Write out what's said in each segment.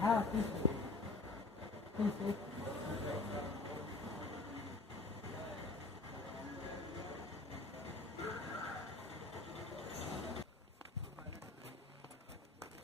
हाँ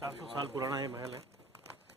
400 साल पुराना ये महल है।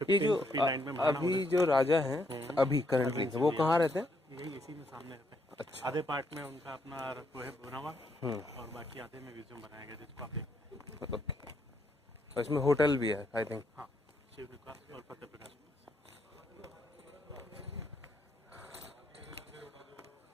ये जो 1559 में महाराणा अभी जो राजा हैं अभी करंटली वो कहाँ रहते हैं? यही इसी में सामने रहते हैं। अच्छा। आधे पार्ट में उनका अपना वो है बना हुआ और बाकी आधे में म्यूजियम बनाया गया जिसको आप देख। ओके। और इसमें होटल भी है आई थिंक। हाँ, शिव विकास और फतेह प्रकाश।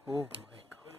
Oh my God.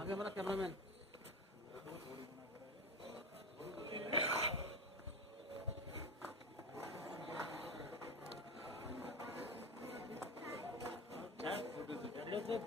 आगे हमारा कैमरामैन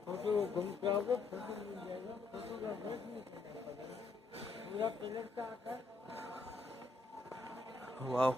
फोटो घूम के आओगे, फोटो मिल जाएगा। फोटो का वेट नहीं करना पड़ेगा, पूरा प्लेट का आता है। वाओ।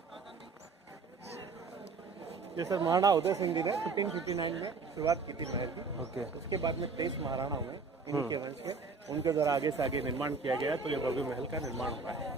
ये सर महाराणा उदय सिंह जी ने 1559 में शुरुआत की थी महल की। ओके। उसके बाद में 23 महाराणा हुए इनके वंश के, उनके द्वारा आगे से आगे निर्माण किया गया तो ये भव्य महल का निर्माण हुआ है।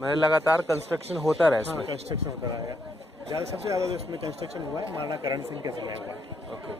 मैं लगातार कंस्ट्रक्शन होता रहा इसमें। हाँ, कंस्ट्रक्शन होता रहा है। सबसे ज्यादा जो इसमें कंस्ट्रक्शन हुआ है महाराणा करण सिंह के समय हुआ है। ओके।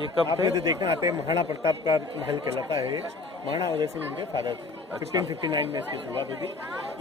ये कब आप थे? यदि देखना आते हैं महाराणा प्रताप का महल कहलाता है। महाराणा उदय सिंह उनके फादर थे। 1559 में इसकी शुरुआत हुई थी।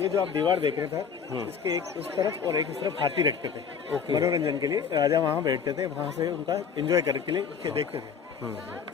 ये जो आप दीवार देख रहे थे इसके एक उस तरफ और एक इस तरफ हाथी रखते थे मनोरंजन के लिए। राजा वहाँ बैठते थे, वहाँ से उनका एंजॉय करने के लिए देखते थे।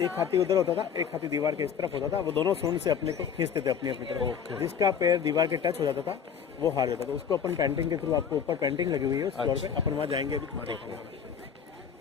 एक हाथी उधर होता था, एक हाथी दीवार के इस तरफ होता था। वो दोनों सूंड से अपने को खींचते थे अपनी अपनी तरफ। जिसका पैर दीवार के टच हो जाता था वो हार जाता था। उसको अपन पेंटिंग के थ्रू, आपको ऊपर पेंटिंग लगी हुई है उस फ्लोर पे, अपन वहाँ जाएंगे अभी तुम्हारे।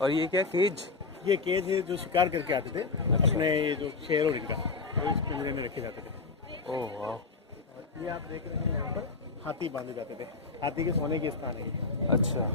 और ये क्या केज? ये केज है जो शिकार करके आते थे अपने, ये जो शेर और इनका वो इस पिंजरे में रखे जाते थे। ओह वाह। ये आप देख रहे हैं यहाँ पर हाथी बांधे जाते थे। हाथी के सोने की स्थान है। अच्छा।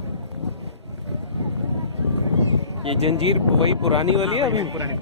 ये जंजीर वही पुरानी वाली है अभी? पुरानी।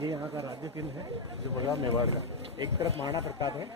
ये यहाँ का राज्य चिन्ह है जो बड़ा मेवाड़ का। एक तरफ महाराणा प्रताप है,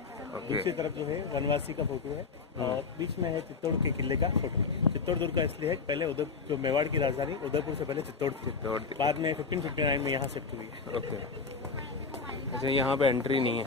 दूसरी तरफ जो है वनवासी का फोटो है और बीच में है चित्तौड़ के किले का फोटो। चित्तौड़ दुर्ग का इसलिए है, पहले उदय जो मेवाड़ की राजधानी उदयपुर से पहले चित्तौड़ थी। बाद में 1559 में यहाँ शिफ्ट हुई है। ओके। अच्छा, यहाँ पे एंट्री नहीं है।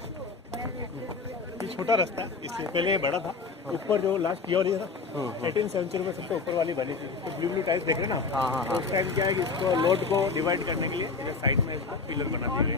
ये छोटा रास्ता है, इससे पहले ये बड़ा था। ऊपर जो लास्ट ईयर है ना 18th सेंचुरी में सबसे ऊपर वाली बनी थी। तो ब्लू टाइल्स देख रहे हैं ना? हाँ। तो उस टाइम क्या है कि इसको लोड को डिवाइड करने के लिए इधर साइड में इसको पिलर बना दिए गए।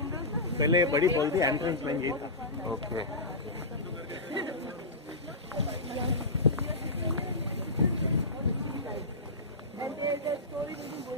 पहले बड़ी बोल थी, एंट्रेंस लाइन यही था। ओके।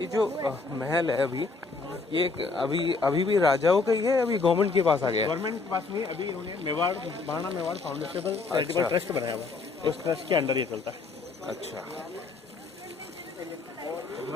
ये जो महल है अभी, ये अभी भी राजाओं का ही है, अभी गवर्नमेंट के पास आ गया है? गवर्नमेंट के पास में अभी इन्होंने Maharana Mewar foundational charitable trust बनाया हुआ है। उस ट्रस्ट के अंडर ये चलता है। अच्छा।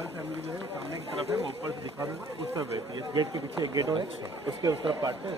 फैमिली जो है सामने की तरफ है, वो ऊपर से दिखा दूंगा, उस तरफ रहती है। गेट के पीछे एक गेट है, उसके उस तरफ पार्ट है।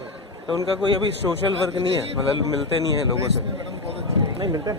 तो उनका कोई अभी सोशल वर्क नहीं है, मतलब मिलते नहीं है लोगों से? नहीं मिलते,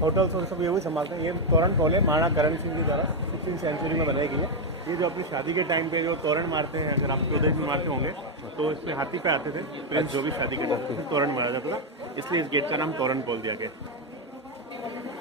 होटल्स और सब ये भी संभालते हैं। ये तोरण पोल है महाराणा करण सिंह के द्वारा 16th सेंचुरी में बनाई गई है। ये जो अपनी शादी के टाइम पे जो तोरण मारते हैं, अगर आप उदय भी मारते होंगे तो इस पे हाथी पे आते थे प्रिंस, जो भी शादी के टाइम तोरण मारा जाता था, इसलिए इस गेट का नाम तोरण पोल दिया गया।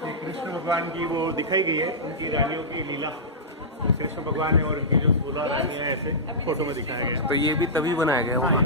ये कृष्ण भगवान की वो दिखाई गई है, उनकी रानियों की लीला। कृष्ण भगवान है और उनकी जो 16 रानियाँ ऐसे फोटो में दिखाया गया। तो ये भी तभी बनाया गया होगा।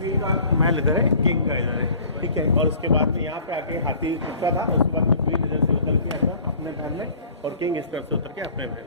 ये यहाँ पर महल इधर है, किंग का इधर है, ठीक है। और उसके बाद में यहाँ पे आके हाथी उतरा था, उसके बाद में क्वीन इधर से उतर के आता अपने महल में और किंग इस तरफ से उतर के अपने महल।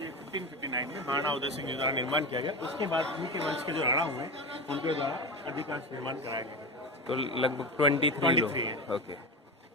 ये 1559 में महाराणा उदय सिंह जी द्वारा निर्माण किया गया। उसके बाद उनके वंश के जो राणा हुए उनके द्वारा अधिकांश निर्माण कराया गया। तो लगभग 23 लोग। है। ओके।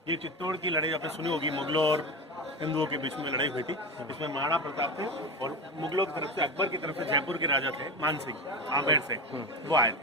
ये चित्तौड़ की लड़ाई आपने सुनी होगी, मुगलों और हिंदुओं के बीच में लड़ाई हुई थी। इसमें महाराणा प्रताप थे और मुगलों की तरफ से, अकबर की तरफ से जयपुर के राजा थे मान सिंह आमेर से, वो आए थे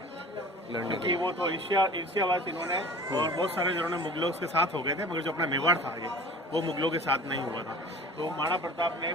क्योंकि वो तो ईर्ष्यावास इन्होंने और बहुत सारे जिन्होंने मुगलों के साथ हो गए थे, मगर जो अपना मेवाड़ था ये वो मुगलों के साथ नहीं हुआ था। तो महाराणा प्रताप ने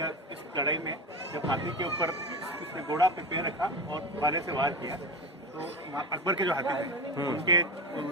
यह इस लड़ाई में जब हाथी के ऊपर इसने घोड़ा पे पैर रखा और भाले से वार किया तो अकबर के जो हाथी थे उनके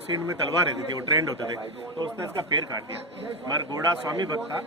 सीन में तलवार रहती थी, वो ट्रेंड होते थे, तो उसने इसका पैर काट दिया। मगर घोड़ा स्वामी भक्त था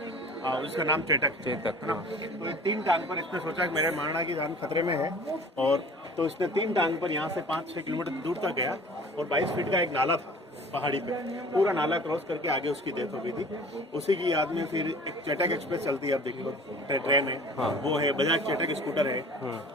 और उसका नाम चेतक है ना। तो ये 3 टांग पर इसने सोचा कि मेरे महाराणा की जान खतरे में है, और तो इसने 3 टांग पर यहाँ से 5-6 किलोमीटर दूर तक गया और 22 फीट का एक नाला था पहाड़ी पे पूरा नाला क्रॉस करके आगे उसकी डेथ हो गई थी। उसी की याद में फिर एक चेटक एक्सप्रेस चलती है, आप देखिए ट्रेन है, वो है, बजाज चेटक स्कूटर है,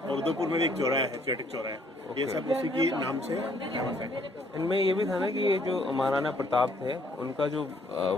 और उदयपुर में भी एक चौराहा है, चेटक चौराहा, ये सब उसी की नाम से फेमस है। इनमें ये भी था ना कि ये जो महाराणा प्रताप थे उनका जो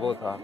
वो था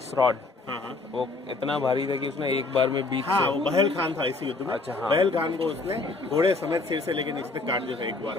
स्वॉर्ड, हाँ, वो इतना भारी था कि उसने एक बार में बीच हाँ, वो बहल खान था इसी युद्ध में। अच्छा, हाँ। बहल खान को उसने घोड़े समेत सिर से लेके नीचे तक काट दिया था एक बार।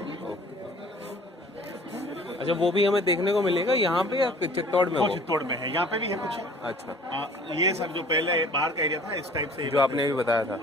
अच्छा, वो भी हमें देखने को मिलेगा यहाँ पे या चित्तौड़ में? वो वो चित्तौड़ में है, यहाँ पे भी है कुछ। अच्छा, ये सब जो पहले बाहर का एरिया था इस टाइप से, जो आपने भी बताया था।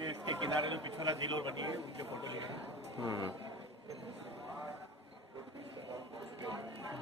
ये इसके किनारे जो पिछवाड़ा झील और बनी है उनके फोटो लिए हैं।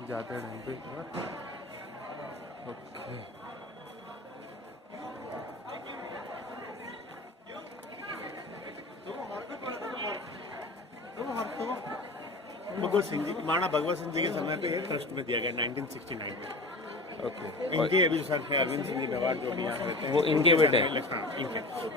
जाते हैं पे। ओके, भगवत सिंह जी, महाराणा भगवत सिंह जी के समय पे ये ट्रस्ट में दिया गया 1969 में। ओके, इनके अभी जो सर है अरविंद सिंह जी मेवाड़, जो भी यहाँ रहते हैं, वो इनके बेटे हैं? हाँ,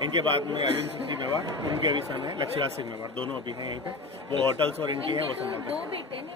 इनके बाद में अरविंद सिंह जी मेवाड़, उनके अभी सन है लक्ष्यराज सिंह मेवाड़, दोनों अभी हैं यहीं पे। वो होटल्स और इनकी हैं, वो संभालते हैं। दो बेटे ने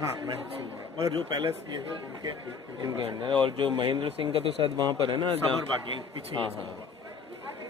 हाँ, महेंद्र सिंह मेवाड़, मगर जो पैलेस ये है उनके इनके अंडर। और जो महेंद्र सिंह का तो शायद वहाँ पर है ना, समर बाकी पीछे। हाँ, हाँ।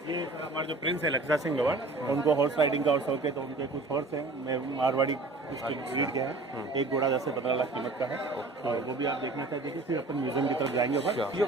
ये हमारे जो प्रिंस है लक्ष्यराज सिंह मेवाड़, उनको हॉर्स राइडिंग का और शौक है, तो उनके कुछ हॉर्स हैं, मैं मारवाड़ी उसके ब्रीड के हैं। एक घोड़ा 10 से 15 लाख कीमत का है, और वो भी आप देखना चाहते हैं। फिर अपन म्यूजियम की तरफ जाएंगे ऊपर। जो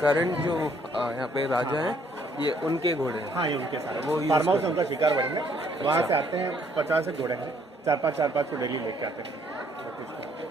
करंट जो यहाँ पे राजा हैं, ये उनके घोड़े हैं? हाँ, ये उनके सारे वो फार्म हाउस उनका शिकार बढ़ेंगे, वहाँ से आते हैं 50 से घोड़े हैं, 4-5 को डेली लेके आते हैं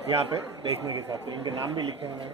यहाँ पे देखने के हिसाब से। इनके नाम भी लिखे हुए हैं,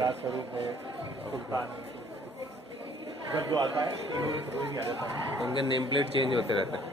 राज स्वरूप है, सुल्तान है। जब जो आता है रोज ही आ जाता है। उनके नेम प्लेट चेंज होते रहते हैं।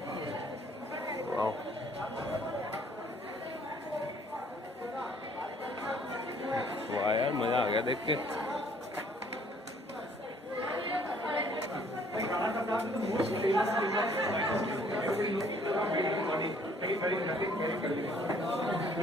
वाह, वाह यार, मजा आ गया देख के।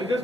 जो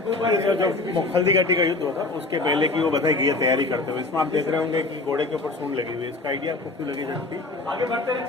हल्दी घाटी का युद्ध हुआ था उसके पहले की वो बताई गई है तैयारी करते हुए। इसमें आप देख रहे होंगे कि घोड़े के ऊपर सूंड लगी हुई है। इसका आइडिया आपको क्यों लगी जाती है? आगे बढ़ते हैं।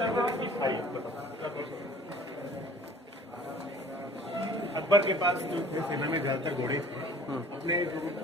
अकबर के पास जो थे सेना में ज़्यादातर घोड़े थे, अपने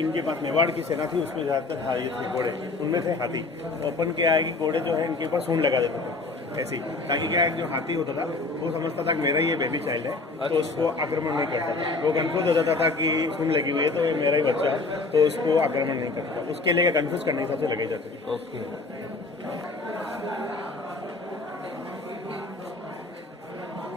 इनके पास मेवाड़ की सेना थी उसमें ज़्यादातर हाथी थे, घोड़े उनमें थे हाथी। ओपन के आएगी घोड़े जो है इनके ऊपर सूंड लगा देते थे ऐसे ही, ताकि क्या है जो हाथी होता था वो समझता था कि मेरा ये बेबी चाइल्ड है, तो उसको आक्रमण नहीं करता था। वो कंफ्यूज हो जाता था कि सूंड लगी हुई है तो ये मेरा ही बच्चा है, तो उसको आक्रमण नहीं करता। उसके लिए कंफ्यूज करने के हिसाब से लगे जाते थे। ओके,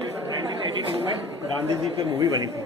1982 में गांधी जी पे मूवी बनी थी,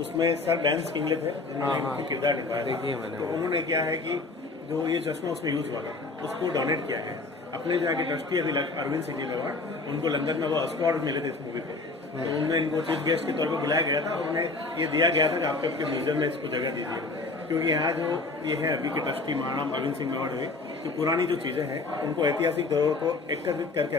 उसमें सर डैंस किंगले थे, उन्होंने हाँ, इनके किरदार निभाया देखिए था। मैंने तो वो। उन्होंने क्या है कि जो ये चश्मा उसमें यूज़ हुआ था उसको डोनेट किया है। अपने जाके ट्रस्टी अभी अरविंद सिंह जी मेवाड़, उनको लंदन में वो ऑस्कर मिले थे इस मूवी को, तो उनमें इनको चीफ गेस्ट के तौर पर बुलाया गया था और उन्हें ये दिया गया था कि आपके अपने म्यूजियम में इसको जगह दीजिए। क्योंकि यहाँ जो ये है अभी के ट्रस्टी महाराणा अरविंद सिंह मेवाड़ है, जो पुरानी जो चीज़ें हैं उनको ऐतिहासिक धरोहर को एकत्रित करके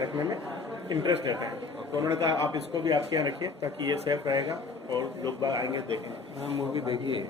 रखने में इंटरेस्ट रहता है। तो उन्होंने कहा आप इसको भी आपके यहाँ रखिए ताकि ये सेफ रहेगा और लोग बाग आएंगे देखेंगे। हाँ, मूवी देखिए।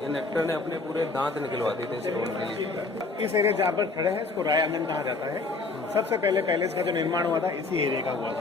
इन एक्टर ने अपने पूरे दांत निकलवा दिए थे इस रोल के लिए। इस एरिया जहाँ पर खड़े हैं इसको राय आंगन कहा जाता है। सबसे पहले पैलेस का जो निर्माण हुआ था इसी एरिया का हुआ था।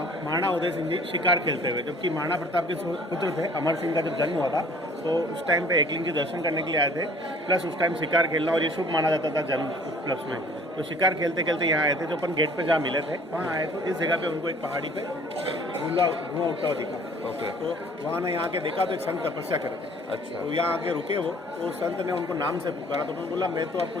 महाराणा उदय सिंह जी शिकार खेलते हुए, जबकि महाराणा प्रताप के पुत्र थे अमर सिंह का जब जन्म हुआ था तो उस टाइम पे एकलिंग के दर्शन करने के लिए आए थे, प्लस उस टाइम शिकार खेलना और ये शुभ माना जाता था जन्म उपलक्ष्य में। तो शिकार खेलते खेलते यहाँ आए थे, जो अपन गेट पे जहाँ मिले थे वहाँ आए तो इस जगह पे उनको एक पहाड़ी पे धुआं उठता हुआ दिखा। ओके, तो वहाँ ने यहाँ के देखा तो एक संत तपस्या करे थे। अच्छा, तो यहाँ आके रुके वो, तो उस संत ने उनको नाम से पुकारा। तो उन्होंने बोला मैं तो आपको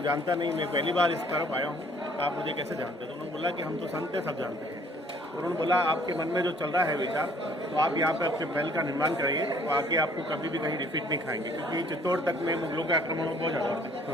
जानता नहीं, मैं पहली बार इस तरफ आया हूँ, तो आप मुझे कैसे जानते? तो उन्होंने बोला कि हम तो संत हैं, सब जानते हैं। तो उन्होंने बोला आपके मन में जो चल रहा है विचार, तो आप यहाँ पे अपने महल का निर्माण करिए, तो आके आपको कभी भी कहीं रिपीट नहीं खाएंगे। क्योंकि चित्तौड़ तक में मुगलों के आक्रमण बहुत ज़्यादा होते हैं।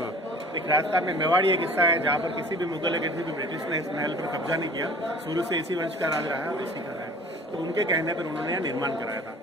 एक राजस्थान में मेवाड़ी एक हिस्सा है जहाँ पर किसी भी मुगल या किसी भी ब्रिटिश ने इस महल पर कब्जा नहीं किया, शुरू से इसी वंश का राज रहा है और इसी का रहा है। तो उनके कहने पर उन्होंने यहाँ निर्माण कराया था।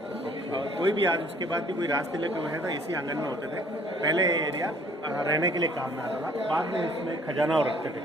और कोई भी आज उसके बाद भी कोई राज तिलक जो है था इसी आंगन में होते थे। पहले ये एरिया रहने के लिए काम में आता था, बाद में इसमें खजाना और रखते थे।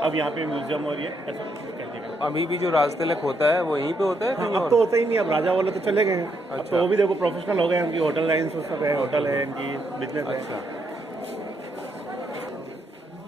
अब यहाँ पे म्यूजियम और ये ऐसा कहते हैं। अभी भी जो राज तिलक होता है वो यहीं पे होता है? हाँ, अब तो होता ही नहीं, अब राजा वाले तो चले गए हैं। अब तो वो भी देखो प्रोफेशनल हो गए, उनकी होटल लाइन्स सब है, होटल है, इनकी बिजनेस है।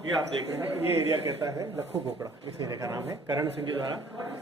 ये आप देख रहे हैं कि ये एरिया कहता है लखू गोकड़ा, इस एरिया का नाम है। करण सिंह जी द्वारा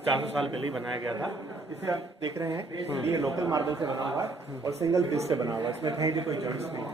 400 साल पहले ही बनाया गया था। इसे आप देख रहे हैं ये लोकल मार्बल से बना हुआ है और सिंगल पीस से बना हुआ है, इसमें कहीं भी कोई जॉइंट्स नहीं है।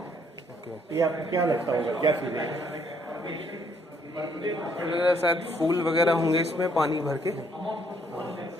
ये आपको क्या लगता होगा, क्या चीज़ है? शायद फूल वगैरह होंगे इसमें पानी भर के।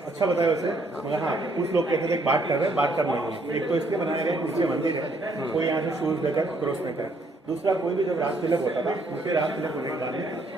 अच्छा बताया वैसे, मगर हाँ कुछ लोग कहते थे बात कर रहे हैं, बात कर नहीं है। एक तो इसलिए बनाया गया नीचे मंदिर है, कोई यहाँ से शूज लेकर क्रॉस नहीं करे। दूसरा, कोई भी जब राज तिलक होता था, उनके राज तिलक होने के बाद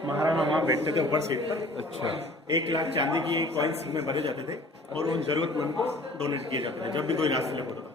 महाराणा वहाँ बैठते थे ऊपर सीट पर। अच्छा। 1 लाख चांदी की कॉइन्स में भरे जाते थे और उन जरूरतमंद को डोनेट किए जाते थे जब भी कोई राज तिलक होता था।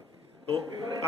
तो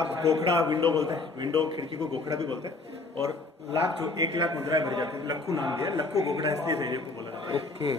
आप गोखड़ा विंडो बोलते हैं, विंडो खिड़की को गोखड़ा भी बोलते हैं। और लाख जो 1 लाख मुद्राएं भरी जाती है, लक्खू नाम दिया, लक्खू गोखड़ा इसलिए इस एरिया को बोला जाता है। ओके।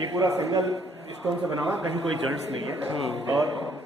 ये पूरा सिंगल स्टोन से बना हुआ, कहीं कोई जॉइंट्स नहीं है। और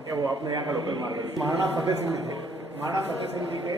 ये वो अपने यहाँ का लोकल मार्बल महाराणा फतेह सिंह जी थे।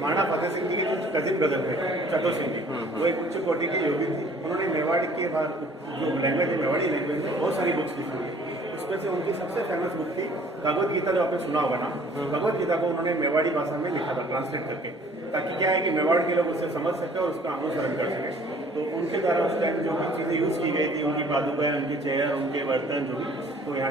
महाराणा फतेह सिंह जी के जो कजिन ब्रदर थे चतुर सिंह जी, वो एक उच्च कोटि के योगी थे। उन्होंने मेवाड़ के बाद जो लैंग्वेज है मेवाड़ी लैंग्वेज में बहुत सारी बुक्स लिखी हुई है। उसमें से उनकी सबसे फेमस बुक थी भगवत गीता, जो आपने सुना होगा नाम। भगवत गीता को उन्होंने मेवाड़ी भाषा में लिखा था, ट्रांसलेट करके, ताकि क्या है कि मेवाड़ के लोग उससे समझ सके और उसका अनुसरण कर सके। तो उनके द्वारा उस टाइम जो भी चीज़ें यूज़ की गई थी, उनकी पादुकाएं, उनके चेयर, उनके बर्तन जो भी, तो यहाँ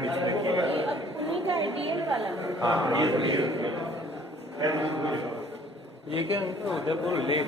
डिस्प्ले किए गए। हाँ, ये क्या उदयपुर लेक?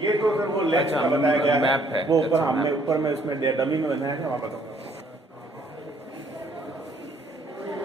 ये तो सर वो लेक का बताया गया मैप है। वो ऊपर हमने ऊपर में उसमें डमी में बनाया है, वहाँ बताऊँ।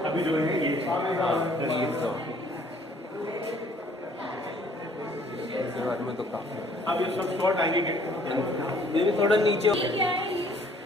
अभी जो है ये तो इसके बारे में तो काफी। अब ये सब शॉर्ट आएंगे। ये भी थोड़ा नीचे।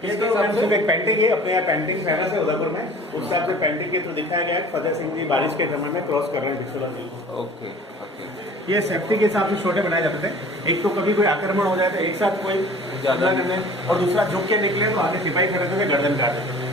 ये तो सिर्फ एक पेंटिंग है, अपने यहाँ पेंटिंग फेमस है उदयपुर में। उस हिसाब से पेंटिंग के थ्रू दिखाया गया है फतेह सिंह जी बारिश के समय में क्रॉस कर रहे हैं बिछोला झील। Okay okay. ये सेफ्टी के हिसाब से छोटे बनाए जाते थे। एक तो कभी कोई आक्रमण हो जाए तो एक साथ कोई ज्यादा करने, और दूसरा झुक के निकले तो आगे सिपाही खड़े थे, गर्दन काट देते।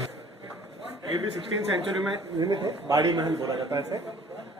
ये भी 16वीं सेंचुरी में निर्मित है। बाड़ी महल बोला जाता है इसे,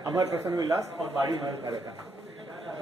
अमर प्रसन्न विलास और बाड़ी महल कहा जाता है।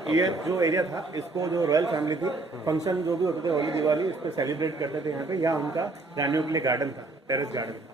ये जो एरिया था, इसको जो रॉयल फैमिली थी, फंक्शन जो भी होते थे, होली दिवाली, इस पर सेलिब्रेट करते थे यहाँ पे। यहाँ उनका रानियों के लिए गार्डन था, टेरेस गार्डन था।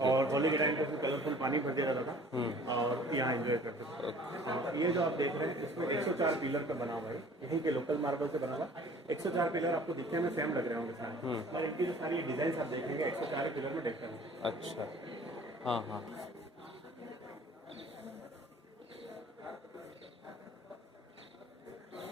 और होली के टाइम पे कलरफुल पानी भर दिया जाता था और यहाँ एंजॉय करते थे। और ये जो आप देख रहे हैं, इसमें 104 पिलर का बना हुआ है, यहीं के लोकल मार्बल से बना हुआ। 104 पिलर आपको दिखने में सेम लग रहे होंगे सारे, और इनकी जो सारी डिजाइन आप देखेंगे 104 पिलर में देखते हैं। अच्छा। हाँ हाँ।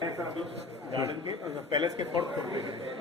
गार्डन के पैलेस के 4th फ्लोर पे।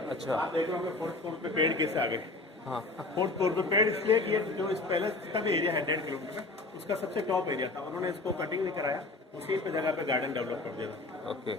अच्छा। आप देख रहे होंगे 4th फ्लोर पे पेड़ कैसे आ गए। हाँ 4th फ्लोर पे पेड़ इसलिए कि ये जो इस पैलेस का भी एरिया है 1.5 किलोमीटर, उसका सबसे टॉप एरिया था। उन्होंने इसको कटिंग नहीं कराया, उसी पे जगह पे गार्डन डेवलप कर दिया था। ओके।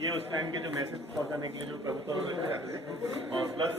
ये उस टाइम के जो मैसेज पहुंचाने के लिए जो कबूतर लेके जाते थे, और प्लस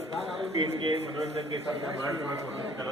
पीस के मनोरंजन के साथ बर्ड वॉच होते थे,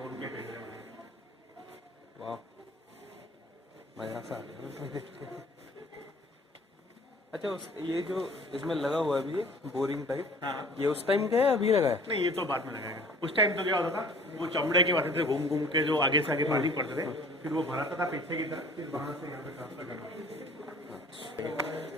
उनके पेड़। वाह, मजा सा आ गया। अच्छा, ये जो इसमें लगा हुआ है अभी ये बोरिंग टाइप, हाँ, ये उस टाइम का है अभी लगा है? नहीं, ये तो बाद में लगाएगा। उस टाइम तो क्या होता था, वो चमड़े के वाले थे, घूम घूम के जो आगे से आगे पानी पड़ते थे, फिर वो भराता था पीछे की तरफ, फिर वहाँ से यहाँ पे ट्रांसफर करना।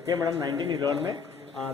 ये मैडम 1911 में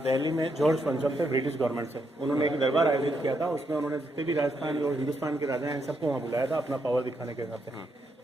दिल्ली में जॉर्ज पंचम थे, ब्रिटिश गवर्नमेंट से। उन्होंने एक दरबार आयोजित किया था, उसमें उन्होंने जितने भी राजस्थान और हिंदुस्तान के राजा हैं सबको वहाँ बुलाया था अपना पावर दिखाने के हिसाब से।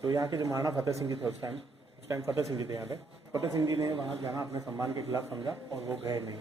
तो यहाँ के जो महाराणा फतेह सिंह जी थे उस टाइम फतेह सिंह जी थे यहाँ पे। फतेह सिंह जी ने वहाँ जाना अपने सम्मान के खिलाफ समझा और वो गए नहीं।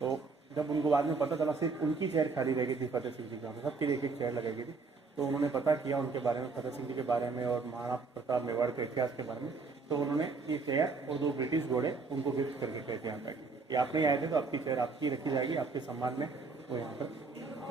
तो जब उनको बाद में पता चला सिर्फ उनकी चेयर खाली रह गई थी फतेह सिंह जी की, सबके लिए एक चेयर लगाई गई थी। तो उन्होंने पता किया उनके बारे में, फतेह सिंह जी के बारे में और महाराणा प्रताप मेवाड़ के इतिहास के बारे में। तो उन्होंने ये चेयर और 2 ब्रिटिश घोड़े उनको गिफ्ट करके गए थे यहाँ पे। ये आप नहीं आए थे तो आपकी चेयर आपकी रखी जाएगी, आपके सम्मान में वो यहाँ पर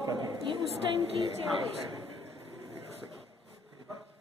कर रहे हैं। ये उस टाइम की चेयर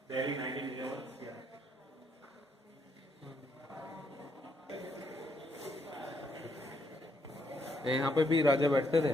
दिल्ली 1911। यहाँ पे भी राजा बैठते थे?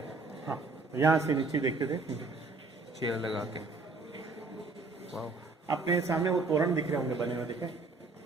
हाँ, यहाँ से नीचे देखते थे चेयर लगा के। वाह। अपने सामने वो तोरण दिख रहे होंगे बने हुए, देखे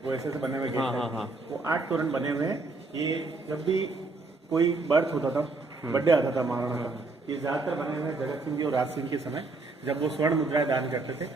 वो ऐसे से बने हुए गेट हाँ, हैं। हाँ, हाँ। वो 8 तोरण बने हुए हैं। ये जब भी कोई बर्थ होता था, बर्थडे आता था महाराणा का, ये ज्यादातर बने हुए हैं जगत सिंह जी और राज सिंह के समय, जब वो स्वर्ण मुद्राएं दान करते थे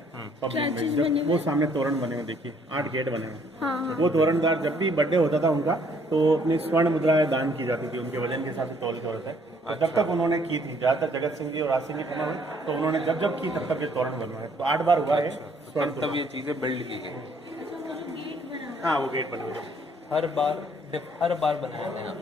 पब्लिक में। जब वो सामने तोरण बने हुए देखिए, 8 गेट बने हुए, वो तोरणदार जब भी बर्थडे होता था उनका, तो अपनी स्वर्ण मुद्राएं दान की जाती थी, उनके वजन के हिसाब से तौल के होता है। तो जब तक उन्होंने की थी, ज्यादातर जगत सिंह जी और राज सिंह जी बना हुए, तो उन्होंने जब जब की तब तक ये तोरण बनवाए। तो 8 बार हुआ है स्वर्ण। तब ये चीजें बिल्ड की गई। हाँ, वो गेट बने हुए हर बार बनाया था यहाँ।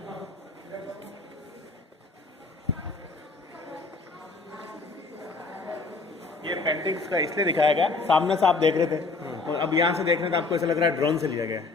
पेंटिंग्स का इसलिए दिखाया गया, सामने से आप देख रहे थे और अब यहाँ से देख रहे थे आपको ऐसा लग रहा है ड्रोन से लिया गया है।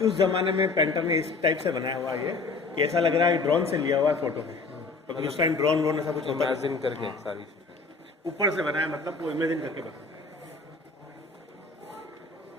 उस जमाने में पेंटर ने इस टाइप से बनाया हुआ है ये कि ऐसा लग रहा है ड्रोन से लिया हुआ है फोटो में, तो उस टाइम ड्रोन ऐसा कुछ होता है, इमेजिन करके सारी ऊपर से बनाया, मतलब वो इमेजिन करके बनाया।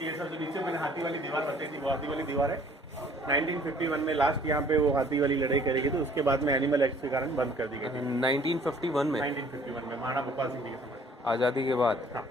ये सब जो नीचे मैंने हाथी वाली दीवार बताई थी, वो हाथी वाली दीवार है। 1951 में लास्ट यहाँ पे वो हाथी वाली लड़ाई करी गई थी, उसके बाद में एनिमल एक्ट के कारण बंद कर दी गई थी। 1951 में 1951 में महाराणा भोपाल सिंह जी के समय, आज़ादी के बाद। हाँ,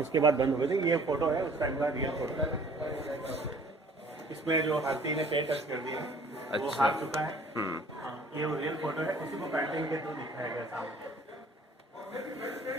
उसके बाद बंद हो गई थी। ये फोटो है उस टाइम का, रियल फोटो। इसमें जो हाथी ने पे टच कर दिया वो अच्छा। हार चुका है। हाँ, ये वो रियल फोटो है, उसी को पेंटिंग के थ्रू दिखाया गया सामने।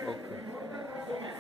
ओके,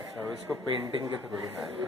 अच्छा, इसको पेंटिंग के थ्रू दिखाया गया।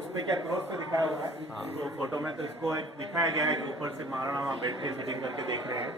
उसमें क्या क्रॉस पे दिखाया हुआ है तो फोटो में, तो इसको एक दिखाया गया है कि ऊपर से महाराणा वहाँ बैठ के सेटिंग करके देख रहे हैं।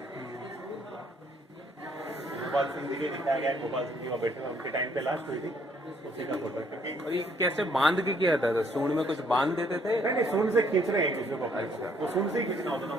गोपाल सिंह जी के दिखाया गया है, गोपाल सिंह जी वहाँ बैठे, उनके टाइम पे लास्ट हुई थी, उसी का फोटो है। क्योंकि और ये कैसे बांध के किया था? सूंड में कुछ बांध देते थे? नहीं, सूंड से खींच रहे हैं एक दूसरे को। अच्छा। वो सूंड से ही खींचना होता था।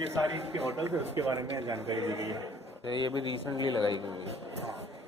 ये सारी इसके होटल से उसके बारे में जानकारी दी गई है। तो ये भी रिसेंटली लगाई गई है?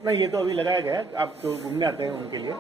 नहीं, ये तो अभी लगाया गया है, आप जो घूमने आते हैं उनके लिए।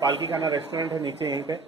पालकी खाना रेस्टोरेंट है नीचे यहीं पे,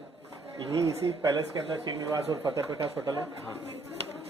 यहीं इसी पैलेस के अंदर श्रीनिवास और फतेह प्रकाश होटल है।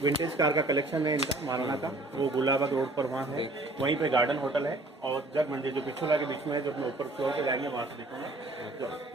विंटेज कार का कलेक्शन है इनका, महाराणा का, वो गुलाबाग रोड पर वहाँ है। वहीं पे गार्डन होटल है और जग मंदिर जो पिछोला के बीच में है, जो अपने ऊपर फ्लोर पे जाएंगे वहाँ से दिखेंगे,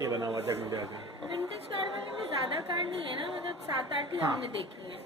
ये बना हुआ जग मंदिर आगे। विंटेज कार में ज्यादा कार नहीं है ना, मतलब 7-8 ही हमने देखी है।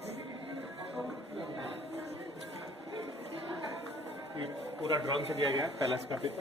ये पूरा ड्रोन से लिया गया है पैलेस का पिक।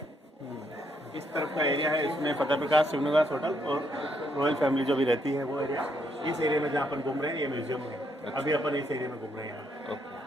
इस तरफ का एरिया है, इसमें फतेह प्रकाश, श्रीनिवास होटल और रॉयल फैमिली जो भी रहती है वो एरिया। इस एरिया में जहाँ अपन घूम रहे हैं ये म्यूजियम है। अच्छा। अभी अपन इस एरिया में घूम रहे हैं यहाँ। ओके।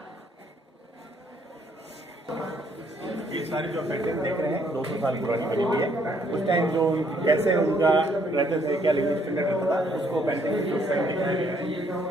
ये सारी जो पेंटिंग देख रहे हैं 200 साल पुरानी बनी हुई है। उस टाइम जो कैसे उनका रहते थे, क्या लिविंग स्टैंडर्ड रहता था, उसको पेंटिंग के थ्रू दिखाया गया है।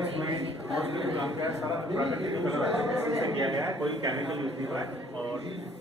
इसमें मोस्टली काम का सारा प्राकृतिक कलर से किया गया है, कोई केमिकल यूज नहीं हुआ है। और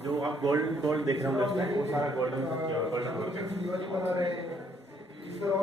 जो आप गोल्ड देख रहे होंगे उसमें, वो सारा गोल्डन किया हुआ, गोल्डन वर्क।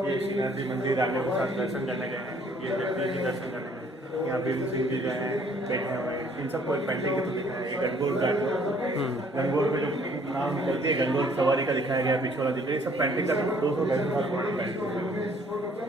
ये श्रीनाथ जी मंदिर आने के साथ दर्शन करने गए हैं, ये जगदीश जी दर्शन करने गए, यहाँ भीम सिंह जी जो है बैठे हुए हैं, इन सबको एक पेंटिंग के थ्रू दिखाया है। ये गणगौर का गणगौर पे जो नाम निकलती है, गणगौर सवारी का दिखाया गया, पिछोला दिख रहा है, सब पेंटिंग का 250 साल पुरानी पेंटिंग।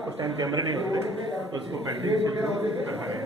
उस टाइम कैमरे नहीं होते तो उसको पेंटिंग से रखा गया।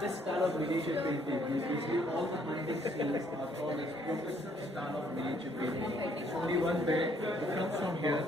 This style of miniature painting, usually all the hunting scenes are called as professional style of miniature painting. It's only one bed, it comes from here,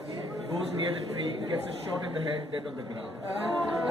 goes near the tree, gets a shot in the head, dead on the ground.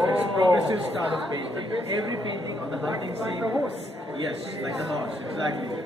It's progressive style of painting. Every painting on the hunting scene, yes, like the horse, exactly.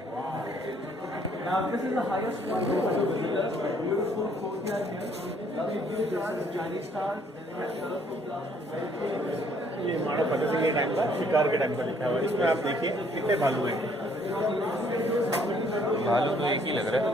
Now this is the highest point for the visitors, beautiful courtyard here, lovely blue stars, Chinese stars, then we have colorful flowers. ये महाराणा फतेह सिंह के time का, शिकार के time का लिखा हुआ है। इसमें आप देखिए कितने भालू हैं। भालू तो एक ही लग रहा है,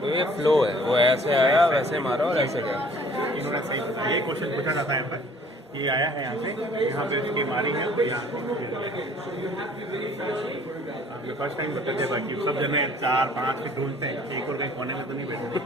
तो ये फ्लो है, वो ऐसे आया वैसे मारा और ऐसे गया। इन्होंने सही बताया, ये क्वेश्चन पूछा जाता है यहाँ पर। ये आया है यहाँ पे इसकी मारी है, आपने फर्स्ट टाइम बताते हैं, बाकी सब जने 4-5 के ढूंढते हैं, एक और कहीं कोने में तो नहीं बैठते।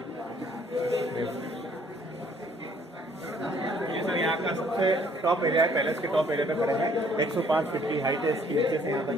ये सर यहाँ का सबसे टॉप एरिया है, पैलेस के टॉप एरिया पे खड़े हैं। 105 फीट की हाइट है इसकी, नीचे से यहाँ तक।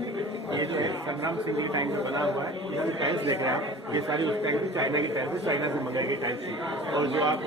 ये जो है संग्राम सिंह के टाइम में बना हुआ है। यहाँ भी टाइल्स देख रहे हैं आप, ये सारी उस टाइम की चाइना की टाइल्स, चाइना से मंगाई गई टाइल्स थी। और जो आप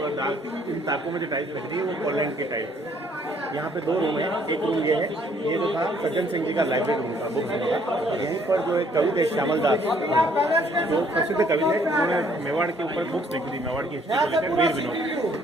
इन ताकों में जो टाइल्स लग रही है वो पोलैंड की टाइल्स। यहाँ पे 2 रूम है, एक रूम ये है, ये जो था सज्जन सिंह जी का लाइब्रेरी रूम था, बुक रूम था। यहीं पर जो एक कवि थे श्यामल दास, जो प्रसिद्ध कवि थे, उन्होंने मेवाड़ के ऊपर बुक्स लिखी थी, मेवाड़ की हिस्ट्री को लेकर, वीर विनोद,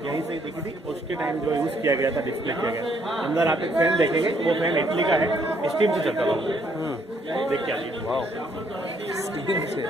यहीं से लिखी थी। उसके टाइम जो यूज़ किया गया था, डिस्प्ले किया गया। अंदर आप एक फैन देखेंगे, वो फैन इटली का है, स्टीम से चलता था। देख के आइए, वाओ, स्टीम से।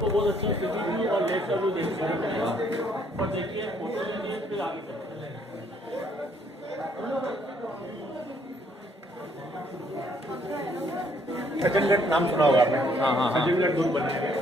बहुत अच्छी स्थिति और लेट का भी देख सकते हैं। और देखिए सज्जनगढ़ नाम सुना होगा आपने? हाँ। सज्जनगढ़ दुर्ग बनाया गया।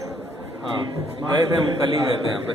हाँ, गए थे हम, कल ही गए थे यहाँ पे।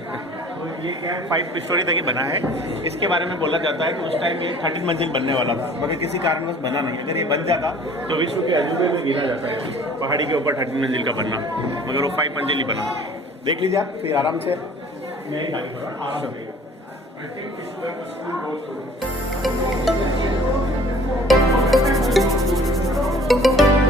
तो ये क्या है, 5 स्टोरी तक ही बना है। इसके बारे में बोला जाता है कि उस टाइम ये 13 मंजिल बनने वाला था, मगर किसी कारणवश बना नहीं। अगर ये बन जाता तो विश्व के अजूबे में गिना जाता है, पहाड़ी के ऊपर 13 मंजिल का बनना, मगर वो 5 मंजिल ही बना। देख लीजिए आप, फिर आराम से मैं आराम से I think it's where the school goes to.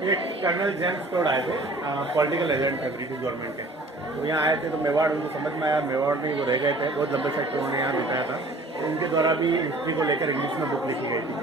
ये कर्नल जेम्स टोड आए थे, पॉलिटिकल एजेंट थे ब्रिटिश गवर्नमेंट के। तो यहाँ आए थे तो मेवाड़ उनको समझ में आया, मेवाड़ में वो रह गए थे, बहुत लंबे समय उन्होंने यहाँ बिताया था। तो उनके द्वारा भी हिस्ट्री को लेकर इंग्लिश में बुक लिखी गई थी,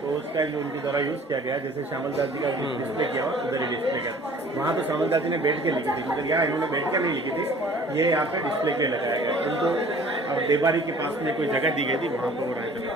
तो उस टाइम जो उनके द्वारा यूज़ किया गया, जैसे श्यामल दास जी का डिस्प्ले किया हुआ उधर ही डिस्प्ले किया। वहाँ तो श्यामल दास जी ने बैठ के लिखी थी, मगर यहाँ इन्होंने बैठ कर नहीं लिखी थी, ये यहाँ पे डिस्प्ले के लगाया गया। उनको अब देबारी के पास में कोई जगह दी गई थी, वहाँ पर वो रहते थे।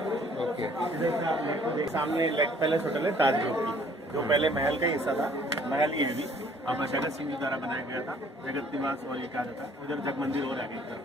ओके, इधर से आप लेक को देख, सामने लेक पैलेस होटल है ताज ग्रुप की, जो पहले महल का ही हिस्सा था। महल ये भी अपना जगत सिंह जी द्वारा बनाया गया था, जगत निवास और ये कहा जाता है। उधर जग मंदिर और आगे इधर,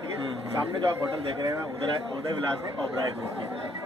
ठीक है। सामने जो आप होटल देख रहे हैं उधर उदय विलास है, ओबराय ग्रुप की।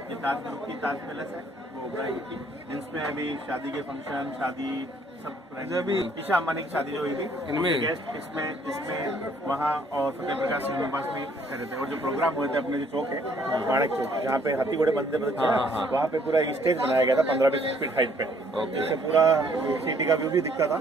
ये ताज ग्रुप की ताज पैलेस है, वो ओबराय ग्रुप की। जिसमें अभी शादी के फंक्शन, शादी सब अभी ईशा अंबानी की शादी जो हुई थी इनमें गेस्ट इसमें वहाँ और सत्य प्रकाश सिंह पास में करे थे। और जो प्रोग्राम हुए थे अपने जो चौक है माणक चौक, जहाँ पे हाथी घोड़े बनते वहाँ पे पूरा स्टेज बनाया गया था 15-20 फीट हाइट पे, जिससे पूरा सिटी का व्यू भी दिखता था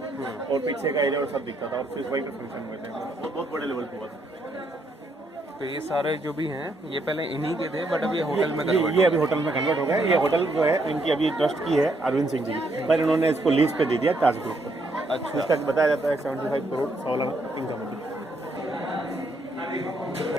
और पीछे का एरिया और सब दिखता था। और फिर वहीं पे फंक्शन हुए थे, वो बहुत बड़े लेवल पे हुआ था। तो ये सारे जो भी हैं ये पहले इन्हीं के थे, बट अब ये होटल में ये अभी होटल में कन्वर्ट हो गए। ये होटल जो है इनकी अभी ट्रस्ट की है अरविंद सिंह जी की, पर इन्होंने इसको लीज पे दे दिया ताज ग्रुप को। अच्छा, इसका बताया जाता है 75 करोड़ सॉलर इनकम होगी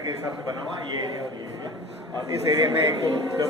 के हिसाब से बना हुआ ये एरिया और ये एरिया। और इस एरिया में एक जब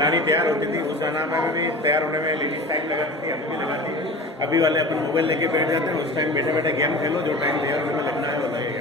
गाड़ी तैयार होती थी उस गाना में भी तैयार होने में लेडीज टाइम लगाती थी, अभी भी लगाती है। अभी वाले अपन मोबाइल लेके बैठ जाते हैं, उस टाइम बैठे बैठे गेम खेलो, जो टाइम तैयार होने में लगना है वो लगेगा।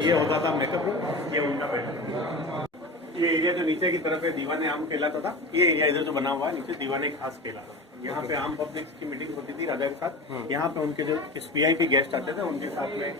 ये होता था मेकअप रूम, ये उनका बेडरूम। ये एरिया जो नीचे की तरफ है दीवाने आम कहलाता था, ये एरिया इधर जो बना हुआ है नीचे दीवाने खास कहलाता था। यहाँ पे आम पब्लिक की मीटिंग होती थी राजा के साथ। यहाँ पे उनके जो वीआईपी गेस्ट आते थे उनके साथ में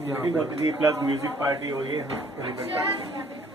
मीटिंग होती थी, प्लस म्यूजिक पार्टी। और ये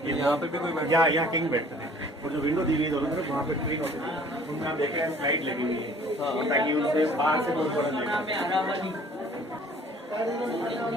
यहाँ पे भी कोई यहाँ किंग बैठते थे। और जो विंडो दी गई दोनों तरफ वहाँ पे ट्रेन होती थी, उनमें आप देख रहे हैं स्लाइड लगी हुई है ताकि उनसे बाहर से कोई फर्क नहीं।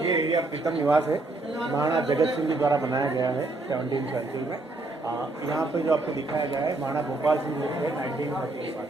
ये एरिया प्रीतम निवास है, महाराणा जगत सिंह जी द्वारा बनाया गया है 17वीं सेंचुरी में। यहाँ पे जो आपको दिखाया गया है महाराणा भोपाल सिंह जी थे 1930 के पास,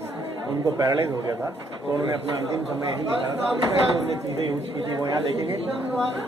उनको पैरालाइज हो गया था, तो उन्होंने अपना अंतिम समय यहीं बिताया था। उन्होंने चीज़ें यूज की थी, वो यहाँ देखेंगे।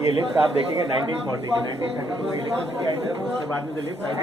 ये लिफ्ट आप देखेंगे 1940 की, 1932 में इलेक्ट्रिसिटी आई थी, उसके बाद में जो लिफ्ट आई थी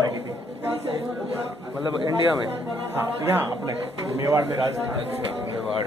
लगी थी, मतलब इंडिया में। हाँ, यहाँ अपने मेवाड़ में राज। अच्छा, मेवाड़।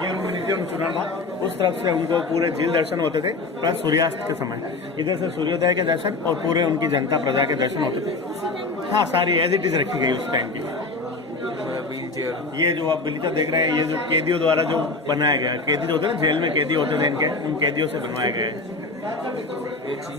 ये रूम नीचे हम चुना था, उस तरफ से उनको पूरे झील दर्शन होते थे, प्लस सूर्यास्त के समय इधर से सूर्योदय के दर्शन और पूरे उनकी जनता प्रजा के दर्शन होते थे। हाँ, सारी एज इट इज रखी गई उस टाइम की। व्हील चेयर, ये जो आप बगीचा देख रहे हैं, ये जो कैदियों द्वारा जो बनाया गया, कैदी होते हैं ना जेल में कैदी होते थे इनके, उन कैदियों से बनवाया गया है।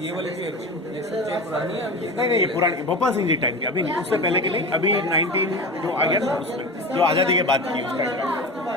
ये वाली चेयर, ये सब चेयर पुरानी है? नहीं, ये पुरानी भोपाल सिंह जी टाइम की, अभी उससे पहले की नहीं, अभी 19 जो आ गया ना उसमें, जो आज़ादी के बाद की उस टाइम का।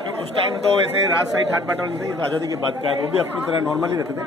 क्योंकि उस टाइम तो वैसे राज साइड ठाट बाट नहीं था, आज़ादी के बाद का है, वो भी अपनी तरह नॉर्मली रहते थे।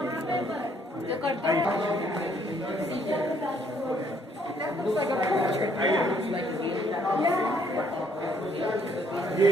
ये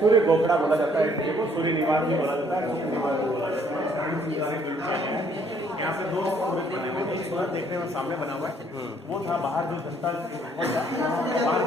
सूर्य गोखड़ा बोला जाता है, देखो सूर्य निवास भी बोला जाता है, सूर्य निवास भी बोला जाता है। शरण सिंह द्वारा बिल्ड किया गया है। यहाँ पे दो सूरज बने हुए हैं, एक सूरज देखने में सामने बना हुआ है, वो था बाहर जो जनता बाहर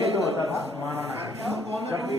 ये जो होता था महाराणा, जब भी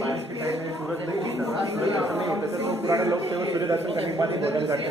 बारिश के टाइम में सूरज नहीं दिखता था, सूरज दर्शन नहीं होते थे, तो पुराने लोग थे वो सूर्य दर्शन करने के बाद ही भोजन करते थे।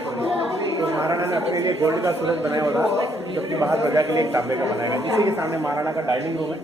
तो महाराणा ने अपने लिए गोल्ड का सूरज बनाया हुआ था, जबकि बाहर प्रजा के लिए एक तांबे का बनाया गया। इसी के सामने महाराणा का डाइनिंग रूम है,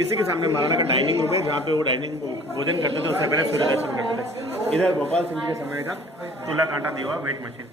इसी के सामने महाराणा का डाइनिंग रूम है, जहाँ पे वो डाइनिंग भोजन करते थे, उससे पहले सूर्य दर्शन करते थे। इधर गोपाल सिंह के समय का तुला कांटा दिया हुआ वेट मशीन,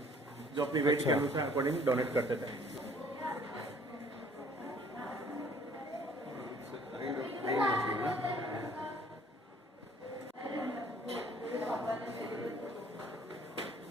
जो अपनी वेट के अनुसार अकॉर्डिंग डोनेट करते थे।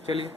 चलिए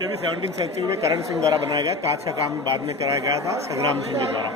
ये भी 17वीं सेंचुरी में करण सिंह द्वारा बनाया गया, कांच का काम बाद में कराया गया था संग्राम सिंह जी द्वारा।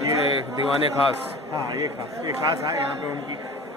ये दीवाने खास। हाँ ये खास है, यहाँ पे उनकी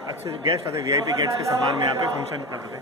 अच्छे गेस्ट आते, वीआईपी गेस्ट के सम्मान में यहाँ पे फंक्शन करते थे।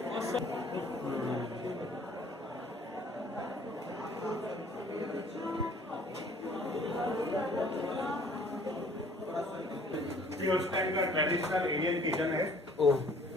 ये उस टाइम का ट्रेडिशनल इंडियन किचन है।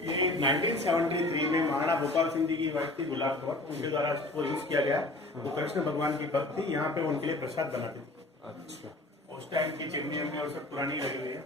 ये 1973 में महाराणा भोपाल सिंह जी की वाइफ थी गुलाब कौर, उनके द्वारा इसको यूज किया गया। वो कृष्ण भगवान की भक्त थी, यहाँ पे वो उनके लिए प्रसाद बनाती थी। अच्छा उस टाइम की चिमनी हमने और सब पुरानी लगी हुई है।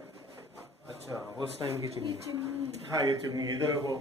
अच्छा, उस टाइम की चिमनी। हाँ ये चिमनी, इधर वो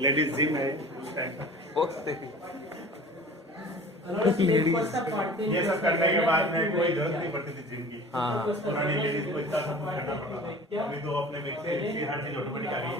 लेडीज जिम है उस टाइम का। ये सब करने के बाद में कोई जरूरत नहीं पड़ती थी जिम की। हाँ पुरानी लेडीज को इतना सब कुछ करना पड़ता था। अभी तो अपने मिक्सी हर चीज ऑटोमेटिक आ गई है।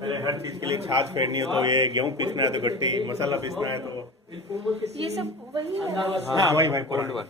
पहले हर चीज के लिए छाछ फेरनी हो तो ये गेहूं पीसना है तो गट्टी, मसाला पीसना है तो ये सब वही है। हाँ वही कोल्ड वर।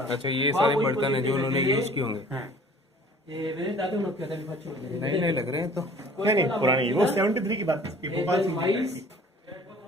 अच्छा, ये सारे बर्तन है जो उन्होंने यूज किए होंगे। नहीं लग रहे हैं तो। नहीं पुरानी, वो 73 की बात थी, गोपाल सिंह जी की।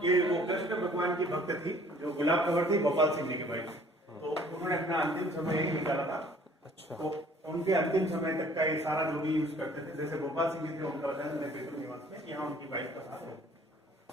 ये वो कृष्ण भगवान की भक्त थी जो गुलाब कवर थी गोपाल सिंह जी की वाइफ, तो उन्होंने अपना अंतिम समय यही निकाला था। अच्छा, तो उनके अंतिम समय तक का ये सारा जो भी यूज करते थे, जैसे गोपाल सिंह जी थे उनका वचन बेतुल निवास में, यहाँ उनकी वाइफ का साथ हो,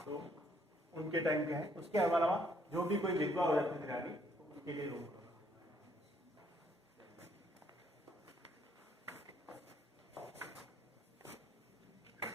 तो उनके टाइम पे है। उसके अलावा जो भी कोई विधवा हो जाती थी रानी, उनके लिए room.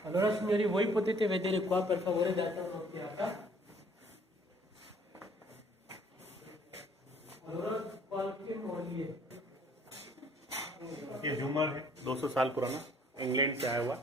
Allora signori, voi potete vedere qua per favore, date un'occhiata. Allora qualche moglie. ये झूमर है 200 साल पुराना, इंग्लैंड से आया हुआ,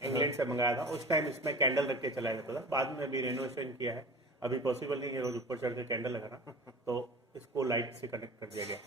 इंग्लैंड से मंगाया था। उस टाइम इसमें कैंडल रख के चलाया जाता था, बाद में भी रेनोवेशन किया है। अभी पॉसिबल नहीं है रोज ऊपर चढ़ के कैंडल लगाना, तो इसको लाइट से कनेक्ट कर दिया गया।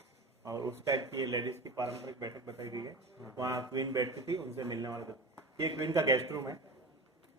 और उस टाइप की ये लेडीज की पारंपरिक बैठक बताई गई है। वहाँ क्वीन बैठती थी, उनसे मिलने वाला था। ये क्वीन का गेस्ट रूम है,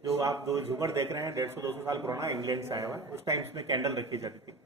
जो आप दो झूमर देख रहे हैं 150-200 साल पुराना, इंग्लैंड से आया हुआ है। उस टाइम इसमें कैंडल रखी जाती थी।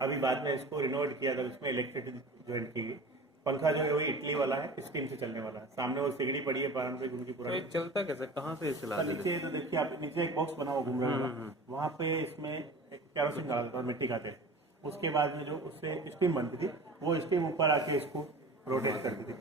अभी बाद में इसको रिनोवेट किया था, इसमें इलेक्ट्रिसिटी ज्वाइन की गई। पंखा जो है वही इटली वाला है, स्टीम से चलने वाला है। सामने वो सिगड़ी पड़ी है पारंपरिक उनकी पुरानी। तो चलता कैसे, कहाँ से चला? नीचे तो देखिए आप, नीचे एक बॉक्स बना हुआ घूम रहा है, वहाँ पे इसमें एक केरोसिन डाला था, मिट्टी का तेल। उसके बाद में जो उससे स्टीम बनती थी, वो स्टीम ऊपर आके इसको रोटेट करती थी।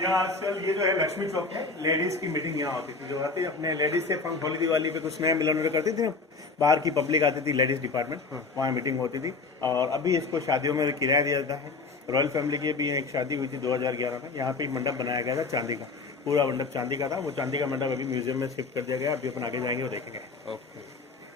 यहाँ चल ये जो है लक्ष्मी चौक है, लेडीज की मीटिंग यहाँ होती थी। जो आती अपने लेडीज से होली दिवाली पे कुछ नया मिलन करती थी ना, बाहर की पब्लिक आती थी, लेडीज डिपार्टमेंट, वहाँ मीटिंग होती थी। और अभी इसको शादियों में किराया दिया जाता है। रॉयल फैमिली की भी एक शादी हुई थी 2011 में, यहाँ पे एक मंडप बनाया गया था चांदी का, पूरा मंडप चांदी का था। वो चांदी का मंडप अभी म्यूजियम में शिफ्ट कर दिया गया, अभी अपन आगे जाएंगे वो देखेंगे।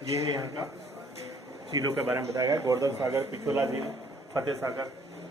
ये है यहाँ का झीलों के बारे में बताया गया, गोवर्धन सागर, पिछोला झील, फतेह सागर,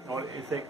और इसे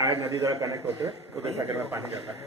आयन नदी द्वारा कनेक्ट होते हुए उदय सागर में पानी जाता है।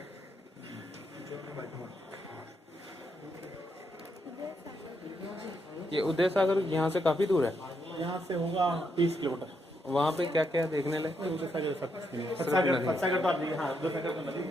ये उदय सागर यहाँ से काफी दूर है? यहाँ से होगा 30 किलोमीटर। वहाँ पे क्या क्या देखने लगे? उदय सागर सब कुछ नहीं है। फतसागर तो आप देखिए, हाँ उदय सागर तो नदी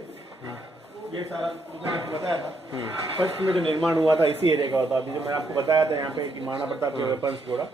है। ये सारा आपको बताया था, फर्स्ट में जो निर्माण हुआ था इसी एरिया का होता। अभी जो मैंने आपको बताया था यहाँ पे कि महाराणा प्रताप के वेपन्स घोड़ा,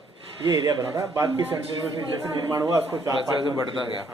ये एरिया बना था। बाद की सेंचुरी में जैसे निर्माण हुआ उसको 4-5 से बढ़ता गया।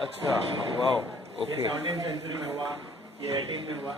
अच्छा, वाह, ओके। 17वीं सेंचुरी में हुआ, ये 18 में हुआ।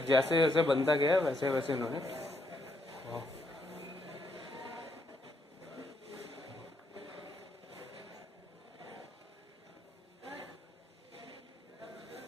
जैसे जैसे बनता गया वैसे वैसे इन्होंने।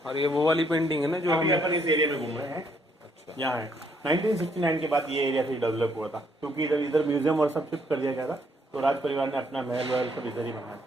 और ये वो वाली पेंटिंग है ना जो अभी हम अपन इस एरिया में घूम रहे हैं। अच्छा। यहाँ है 1969 के बाद ये एरिया फिर डेवलप हुआ था, क्योंकि जब इधर म्यूजियम और सब शिफ्ट कर दिया गया था तो राज परिवार ने अपना महल वहल सब इधर ही बनाया।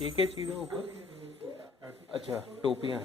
ये क्या चीज़ है ऊपर? अच्छा टोपियाँ।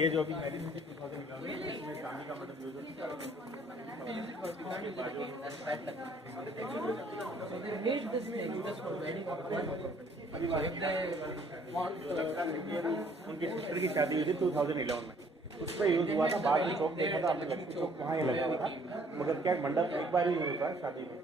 ये जो अभी मेडिसिन 2011 इसमें चांदी का मटन यूज होता है। So they made this thing just for wedding of one. So if they want उनकी सिस्टर की शादी हुई थी 2011 में, उस पर यूज हुआ था। बाद में चौक देखा था आपने, लक्ष्मी चौक वहाँ ही लगा हुआ था, मगर क्या मंडप एक बार ही यूज हुआ है शादी में।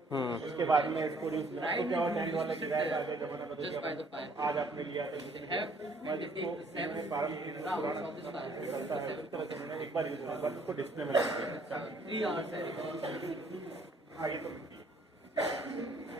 उसके बाद में इसको यूज तो क्या हुआ, टेंट वाले किराए आ गए, जमाना बदल गया, आज आपने लिया था इसको पारंपरिक निकलता है उस तरह से मैंने एक बार यूज हुआ, बस उसको डिस्प्ले में लगा दिया। 3 hours है। आगे तो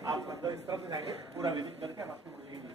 आप मतलब इस तरफ से जाएंगे, पूरा विजिट करके हम आपको बोलेंगे।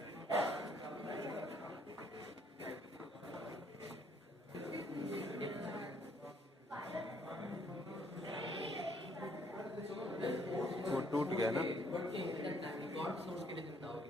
वो टूट गया ना। What king at that time he got the sword Kere in dowry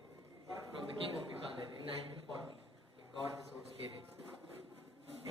from the king of Bikaner in 1940. He got the sword Kere.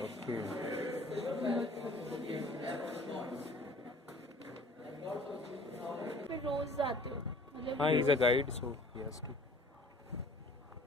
Okay. फिर रोज जाते हो मतलब? हाँ, is a guide so he has to.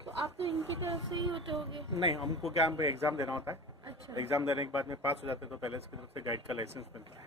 तो आप तो इनकी तरफ से ही होते होगे। नहीं, हमको क्या, हम एग्जाम देना होता है। अच्छा। एग्जाम देने के बाद में पास हो जाते हैं तो पहले इसकी तरफ से गाइड का लाइसेंस मिलता है।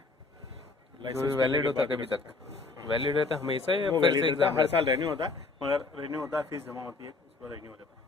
जो वैलिड होता है कभी तक वैलिड रहता है हमेशा, या वो फिर वैलिड से रहता है, एग्जाम हर साल रेन्यू होता है, मगर रेन्यू होता है, फीस जमा होती है, उस पर रेन्यू हो जाता है।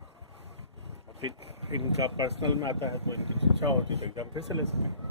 और फिर इनका पर्सनल में आता है तो इनकी इच्छा होती है तो एग्जाम फिर से ले सकते हैं।